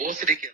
బోసడికి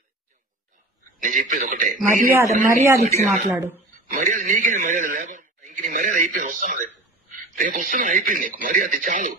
నేను చెప్పేది ఒకటే, మర్యాద ఇచ్చి మాట్లాడు. మర్యాద నీకే, మర్యాద లేబర్ ఇంక నీ మర్యాద అయిపోయింది. వస్తాను రేపు వస్తున్నా, అయిపోయింది నీకు మర్యాద. చాలు,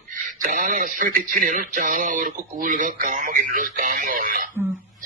చాలా రెస్పెక్ట్ ఇచ్చి నేను చాలా వరకు కూల్ గా కామ్గా ఇన్ని రోజులు కామ్గా ఉన్నా.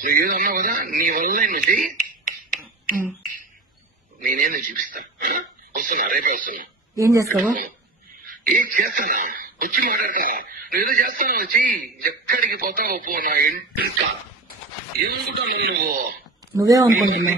నువ్వు ఏదో అన్నావు కదా, నీ వల్ల నువ్వు చెయ్యి, నేనేం చూపిస్తా. వస్తున్నా, రేపే వస్తున్నా. ఏం చేస్తావు? ఏం చేస్తానా, వచ్చి మాట్లాడతా. నువ్వేదో చేస్తాను చెయ్యి, ఎక్కడికి పోతావు పో. నా ఇంటికా ఏమనుకుంటావు నువ్వే అనుకుంటున్నావు?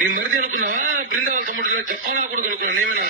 నీ మరిది అనుకున్నావా? బృందావన తమ్ముడు చెప్పాలా కొడుకు అనుకున్నా? నేమన్నా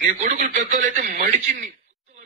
నీ కొడుకులు పెద్దోళ్ళైతే మడిచి నీ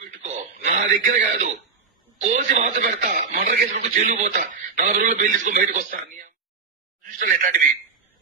పెట్టుకో, నా దగ్గర కాదు. కోసి వాత పెడతా, మటర్ కేసు పట్టు జైలు పోతా, 40 రోజులు బెయిల్ తీసుకుని బయటకు వస్తా. ఎట్లాంటివి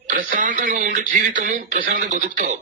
ప్రశాంతంగా ఉండి జీవితము ప్రశాంతంగా బతుకుతావు.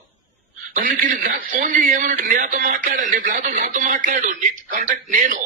అందుకే నాకు ఫోన్ చేయి, ఏమన్నట్టు నాతో మాట్లాడాలి. నాతో మాట్లాడు, నీ కాంటాక్ట్ నేను,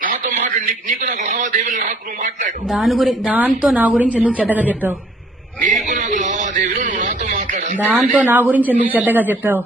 నాతో మాట్లాడు. నీకు నాకు లావాదేవీలు, నాకు నువ్వు మాట్లాడు. దాంతో నా గురించి ఎందుకు చెడ్డగా చెప్పావు? నీకు నాకు లావాదేవీలు, నువ్వు నాతో మాట్లాడు. దాంతో నా గురించి ఎందుకు చెడ్డగా చెప్పావు?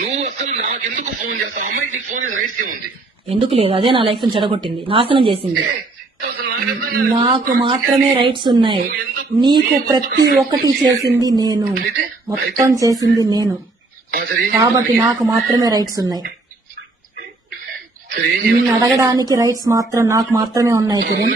నువ్వు అసలు నాకెందుకు ఫోన్ చేస్తావు? అమ్మాయికి నీకు ఫోన్ చేసే రైట్స్ ఏముంది? ఎందుకు లేదు? అదే నా లైఫ్ ని చెడగొట్టింది, నాశనం చేసింది. నాకు మాత్రమే రైట్స్ ఉన్నాయి, నీకు ప్రతి ఒక్కటి చేసింది నేను, మొత్తం చేసింది నేను, కాబట్టి నాకు మాత్రమే రైట్స్ ఉన్నాయి. నిన్ను అడగడానికి రైట్స్ మాత్రం నాకు మాత్రమే ఉన్నాయి. కిరణ్,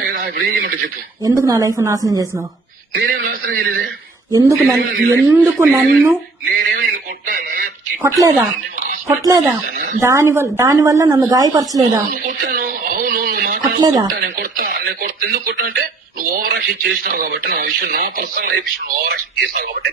ఎందుకు నా లైఫ్ నాశనం చేసినావు? ఎందుకు నన్ను కొట్టలేదా? దానివల్ల నన్ను గాయపరచలేదా? కొట్టలేదా? ఎందుకు కొట్టా అంటే నువ్వు ఓవర్ యాక్షన్ చేసినావు కాబట్టి, నా విషయం, నా పర్సనల్ లైఫ్ విషయం ఓవర్ యాక్షన్ చేసినావు కాబట్టి